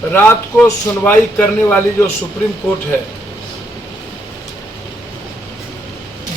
रात को सुनवाई करने वाली जो सुप्रीम कोर्ट है,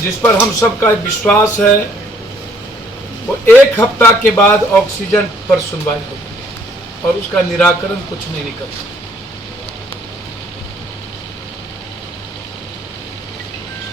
जिस पर हम सबका विश्वास है, वो एक हफ्ता के बाद ऑक्सीजन पर सुनवाई होगी और उसका निराकरण कुछ नहीं निकलता।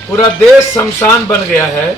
पूरा देश शमशान बन गया है।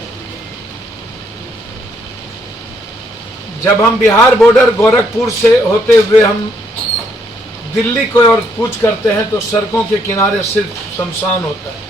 जब हम बिहार बॉर्डर गोरखपुर से होते हुए हम दिल्ली को और कूच करते हैं तो सड़कों के किनारे सिर्फ शमशान होता है।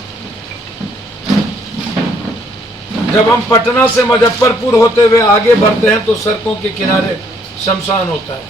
जब हम पटना से मुजफ्फरपुर होते हुए आगे बढ़ते हैं तो सड़कों के किनारे शमशान होता है।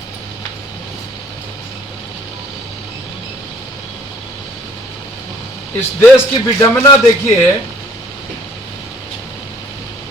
इस देश की विडंबना देखिए।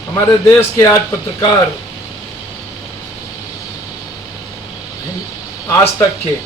हमारे देश के आज पत्रकार आज तक के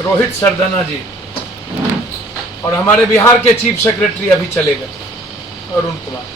रोहित सरदाना जी और हमारे बिहार के चीफ सेक्रेटरी अभी चले गए अरुण कुमार,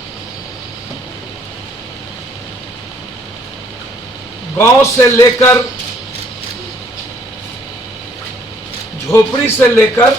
गांव से लेकर झोपड़ी से लेकर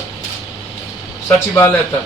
सचिवालय तक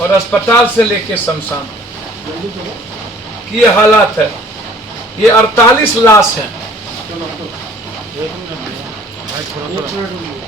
और अस्पताल से लेकर शमशान की ये हालात है। ये 48 लाश हैं।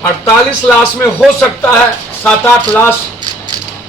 48 लाश में हो सकता है 7-8 लाश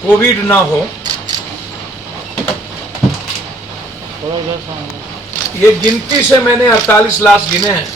कोविड ना हो। ये गिनती से मैंने 48 लाश गिने हैं।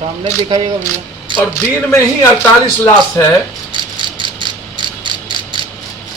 सामने दिखाइएगा भैया। और दिन में ही 48 लाश है।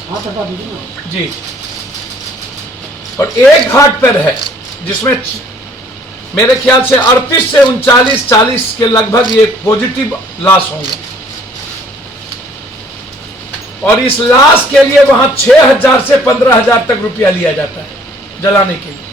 हाँ बता दीजिए ना जी। और एक घाट पर है जिसमें मेरे ख्याल से 38 से 39-40 के लगभग ये पॉजिटिव लाश होंगे। और इस लाश के लिए वहां 6,000 से 15,000 तक रुपया लिया जाता है जलाने के लिए।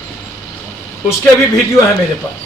उसके भी वीडियो है मेरे पास।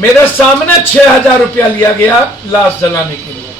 मेरे सामने 6,000 रुपया लिया गया लाश जलाने के लिए।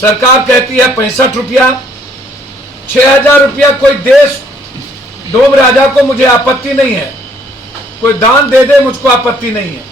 सरकार कहती है 65 रुपया। 6,000 रुपया कोई देश डोम राजा को मुझे आपत्ति नहीं है, कोई दान दे दे मुझको आपत्ति नहीं है,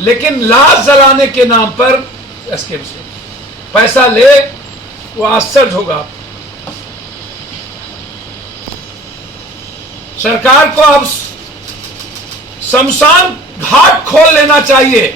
लेकिन लाश जलाने के नाम पर स्कीम से पैसा ले वो आश्चर्य होगा। सरकार को अब शमशान घाट खोल लेना चाहिए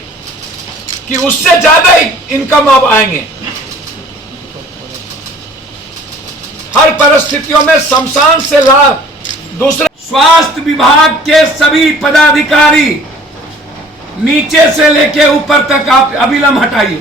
कि उससे ज्यादा इनकम अब आएंगे। हर परिस्थितियों में शमशान से लाभ। दूसरा, स्वास्थ्य विभाग के सभी पदाधिकारी नीचे से लेके ऊपर तक आप अविलंब हटाइए।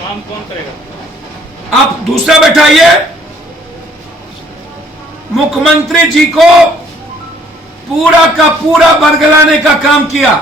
काम कौन करेगा? आप दूसरा बैठाइए। मुख्यमंत्री जी को पूरा का पूरा बरगलाने का काम किया।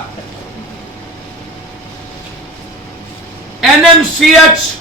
एनएमसीएच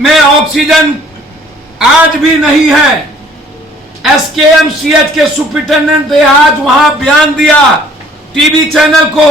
में ऑक्सीजन आज भी नहीं है। एसकेएमसीएच के सुपरिटेंडेंट ने आज वहां बयान दिया टीवी चैनल को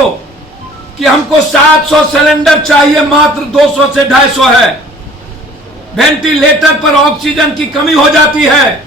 कि हमको 700 सिलेंडर चाहिए, मात्र 200 से 250 है। वेंटिलेटर पर ऑक्सीजन की कमी हो जाती है।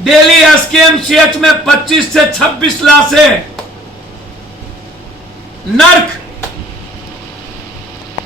डेली एसकेएमसीएच में 25 से 26 लाशें। नर्क,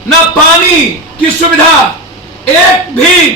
न पानी की सुविधा, एक भी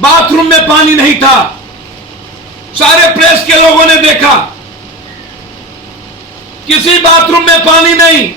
बाथरूम में पानी नहीं था। सारे प्रेस के लोगों ने देखा, किसी बाथरूम में पानी नहीं।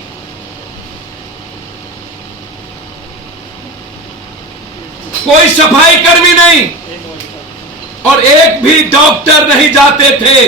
कोई सफाई कर्मी नहीं और एक भी डॉक्टर नहीं जाते थे।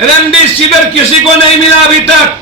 रेमडेसिविर किसी को नहीं मिला अभी तक।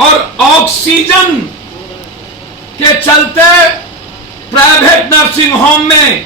और ऑक्सीजन के चलते प्राइवेट नर्सिंग होम में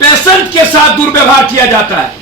पेशेंट के साथ दुर्व्यवहार किया जाता है।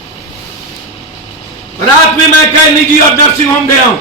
रात में मैं कई निजी और नर्सिंग होम गया हूं,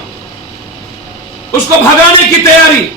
उसको भगाने की तैयारी।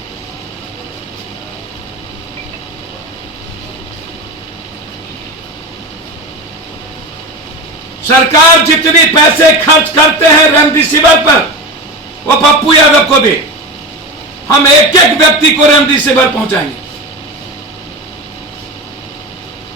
सरकार जितनी पैसे खर्च करते हैं रेमडेसिविर पर, वो पप्पू यादव को दे। हम एक एक व्यक्ति को रेमडेसिविर पहुंचाएंगे,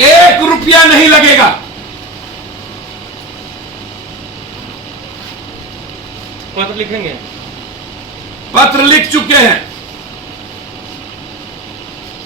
1 रुपया नहीं लगेगा। पत्र लिखेंगे, पत्र लिख चुके हैं,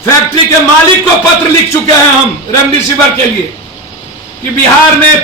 फैक्ट्री के मालिक को पत्र लिख चुके हैं हम रेमडेसिविर के लिए कि बिहार में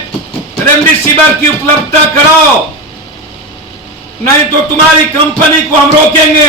रेमडेसिविर की उपलब्धता कराओ, नहीं तो तुम्हारी कंपनी को हम रोकेंगे।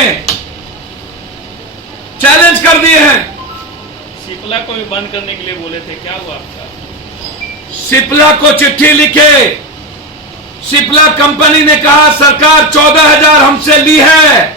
चैलेंज कर दिए हैं। सिप्ला को भी बंद करने के लिए बोले थे, क्या हुआ आपका? सिप्ला को चिट्ठी लिखे। सिप्ला कंपनी ने कहा सरकार 14,000 हमसे ली है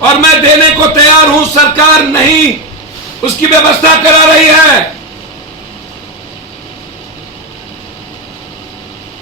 और मैं देने को तैयार हूं, सरकार नहीं उसकी व्यवस्था करा रही है।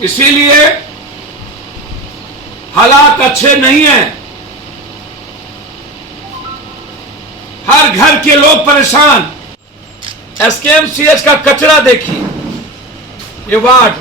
इसीलिए हालात अच्छे नहीं हैं, हर घर के लोग परेशान। एसकेएमसीएच का कचरा देखिए, ये वार्ड,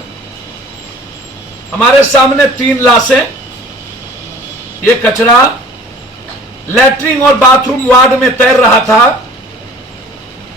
हमारे सामने 3 लाशें, ये कचरा लैट्रिन और बाथरूम वार्ड में तैर रहा था।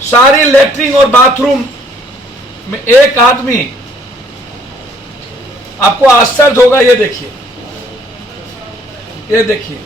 सारी लैट्रिन और बाथरूम में एक आदमी, आपको आश्चर्य होगा, ये देखिए, ये देखिए,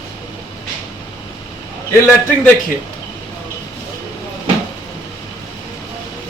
ये लैट्रिन देखिए,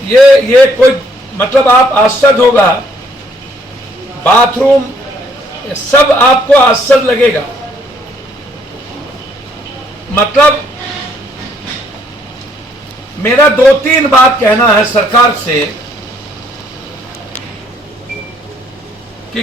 ये कोई, मतलब आप आश्चर्य होगा, बाथरूम, सब आपको आश्चर्य लगेगा। मतलब मेरा 2-3 बात कहना है सरकार से कि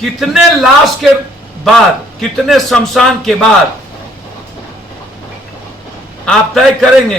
कितने लाश के बाद, कितने शमशान के बाद आप तय करेंगे।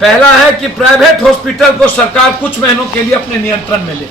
पहला है कि प्राइवेट हॉस्पिटल को सरकार कुछ महीनों के लिए अपने नियंत्रण में ले।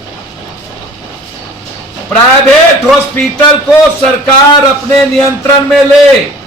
प्राइवेट हॉस्पिटल को सरकार अपने नियंत्रण में ले।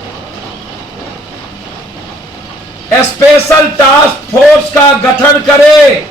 स्पेशल टास्क फोर्स का गठन करे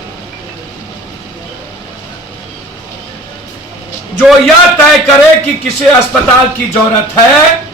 जो यह तय करे कि किसे अस्पताल की जरूरत है,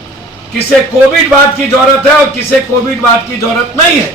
किसे कोविड वार्ड की जरूरत है और किसे कोविड वार्ड की जरूरत नहीं है।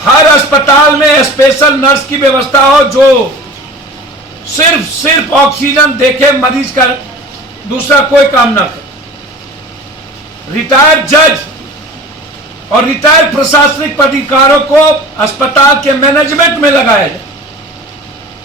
हर अस्पताल में स्पेशल नर्स की व्यवस्था हो जो सिर्फ ऑक्सीजन देखे मरीज का, दूसरा कोई काम ना करे। रिटायर्ड जज और रिटायर्ड प्रशासनिक अधिकारियों को अस्पताल के मैनेजमेंट में लगाया जाए,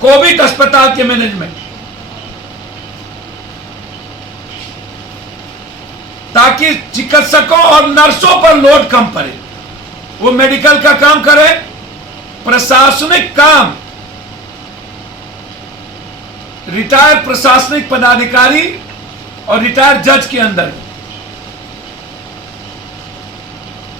कोविड अस्पताल के मैनेजमेंट, ताकि चिकित्सकों और नर्सों पर लोड कम पड़े। वो मेडिकल का काम करे, प्रशासनिक काम रिटायर्ड प्रशासनिक पदाधिकारी और रिटायर्ड जज के अंदर।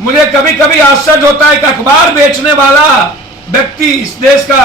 मुझे कभी कभी आश्चर्य होता है कि अखबार बेचने वाला व्यक्ति इस देश का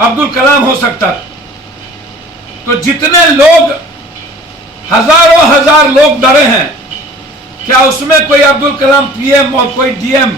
अब्दुल कलाम हो सकता, तो जितने लोग, हजारों हजार लोग डरे हैं, क्या उसमें कोई अब्दुल कलाम पीएम और कोई डीएम,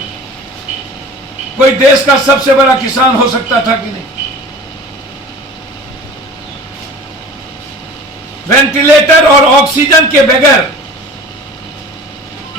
कोई देश का सबसे बड़ा किसान हो सकता था कि नहीं? वेंटिलेटर और ऑक्सीजन के बगैर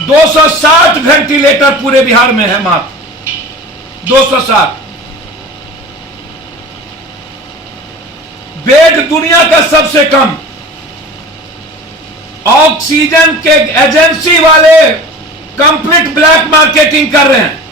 260 वेंटिलेटर पूरे बिहार में है मात्र, 260 बेड दुनिया का सबसे कम। ऑक्सीजन के एजेंसी वाले कंप्लीट ब्लैक मार्केटिंग कर रहे हैं।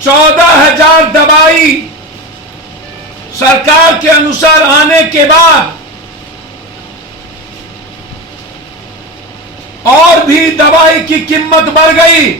चौदह 14,000 दवाई सरकार के अनुसार आने के बाद और भी दवाई की कीमत बढ़ गई।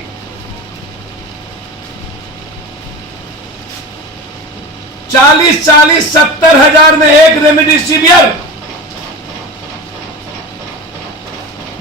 40-70 हजार में एक रेमडेसिविर,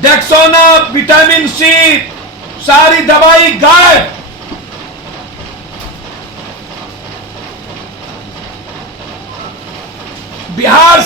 डेक्सोना, विटामिन सी, सारी दवाई गायब।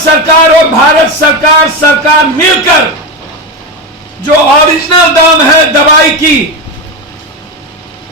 सरकार और भारत सरकार मिलकर जो ओरिजिनल दाम है दवाई की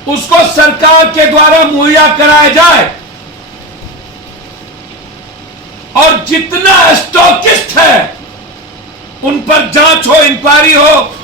उसको सरकार के द्वारा मुहैया कराया जाए और जितना स्टॉकिस्ट है उन पर जांच हो, इंक्वायरी हो,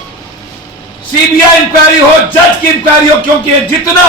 सीबीआई इंक्वायरी हो, जज की इंक्वायरी हो, क्योंकि ये जितना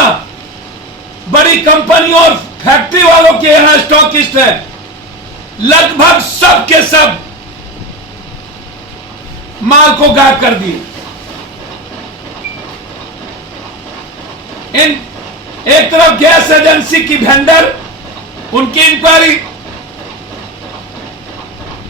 बड़ी कंपनियों और फैक्ट्री वालों के यहां स्टॉकिस्ट है लगभग सब के सब माल को गायब कर दिए। एक तरफ गैस एजेंसी की वेंडर, उनकी इंक्वायरी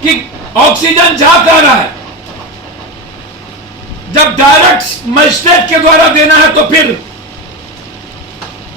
कि ऑक्सीजन जा कहां रहा है। जब डायरेक्ट मजिस्ट्रेट के द्वारा देना है तो फिर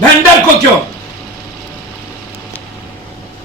वेंडर को क्यों?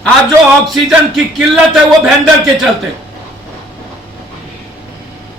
आज जो ऑक्सीजन की किल्लत है वो वेंडर के चलते,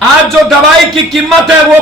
आज जो दवाई की कीमत है वो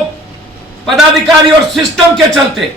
पदाधिकारी और सिस्टम के चलते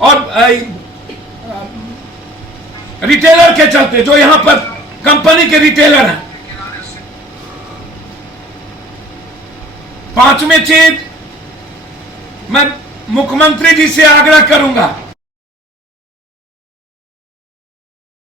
और रिटेलर के चलते, जो यहां पर कंपनी के रिटेलर हैं। पांचवी चीज, मैं मुख्यमंत्री जी से आग्रह करूंगा